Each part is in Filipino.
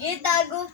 Gitago.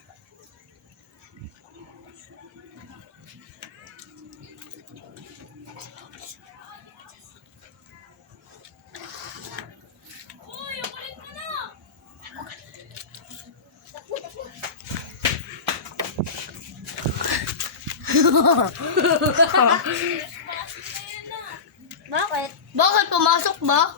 Bakit? Bakit? Pumasok ba?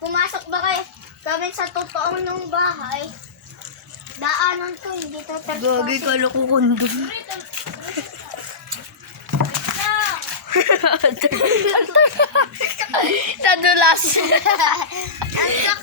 Pumasok ba kayo? Kami sa totoong ng bahay. Daanan to, hindi to Gagi ka loko kundo. Nadulas.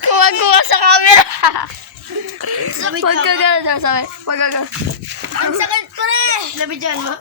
Kuha sa camera. Pagkagana sabi. Pagkagana. Ang sakit ko rin! Labi dyan mo?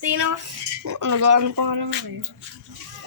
Tingnan ko. Nag-ano pa nga lang eh.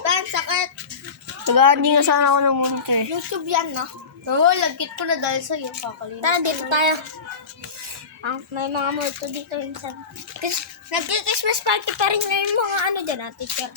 Ang sakit. Nag-aandi nga sana ako ng monitor eh. YouTube yan, no? Oo, lagkit ko na dahil sa'yo. Kakalina. Tara, dito tayo. May mga multo dito minsan. Nag-Christmas party pa rin na yung mga ano dyan, teacher.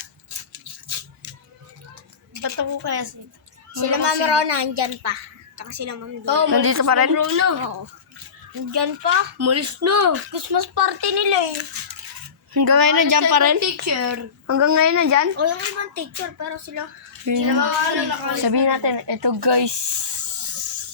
Ba't ako kaya sila? Sila Mami Rona, andyan pa. Tsaka sila Mami Rona. Nandito pa rin? Oo. Andyan pa. Mulis na. Christmas party nila eh. Hanggang ngayon na dyan pa rin? Hanggang ngayon na dyan? O yung ibang teacher, pero sila. Sabihin natin, ito guys,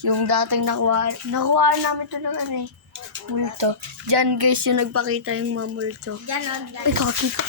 yung dating nakuha namin ito ng ano eh, multo. Diyan guys, yung nagpakita yung mga multo. Dyan o. Ay, kaki ka.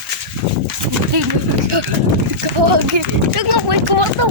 Kaki. Tagawin ko ito.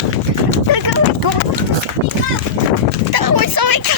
Tagawin ko. Tagawin sa wika.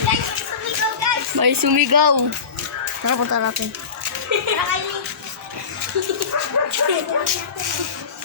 Guys, sumigaw guys! May sumigaw. Tara, punta natin.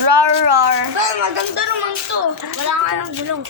Rar, rar. Ay, maganda naman to. Wala nga lang gulong.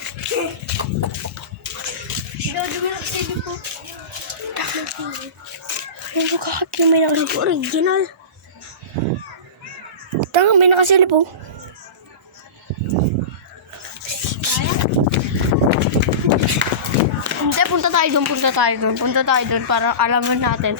Dumi ng TV ko. Ay, kaki, may nakasilip. Original. Tanga, may nakasilip po. Hindi, punta tayo doon para alamin natin.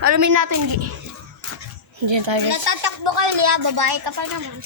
Alamin natin, Hindi tayo guys. Natatakbo kayo, Lia. Babae ka pa naman.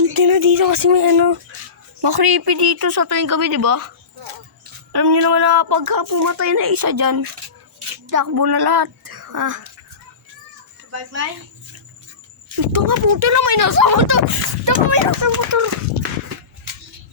Hindi na dito kasi may ano. Ma-creepy dito sa tuwing gabi, di ba? Alam niyo naman na pagka pumatay na isa dyan, takbo na lahat. Bye-bye. Ito nga, puto na may nasa motor. Ito nga, may nasa motor.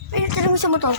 May nasa mo sa motor.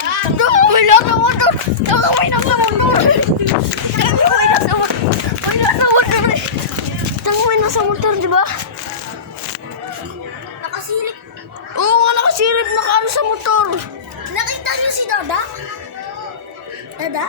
Ito nga, may nasa motor. Ito nga, may nasa motor. Ito nga, may nasa motor. May nasa motor. Ito nga, may nasa motor, di ba? Nakasilip. Oo nga, nakasilip, nakaano sa motor. Nakita niyo si Dada? Dada?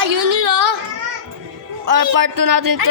Ayun nila. Part 2 natin ito.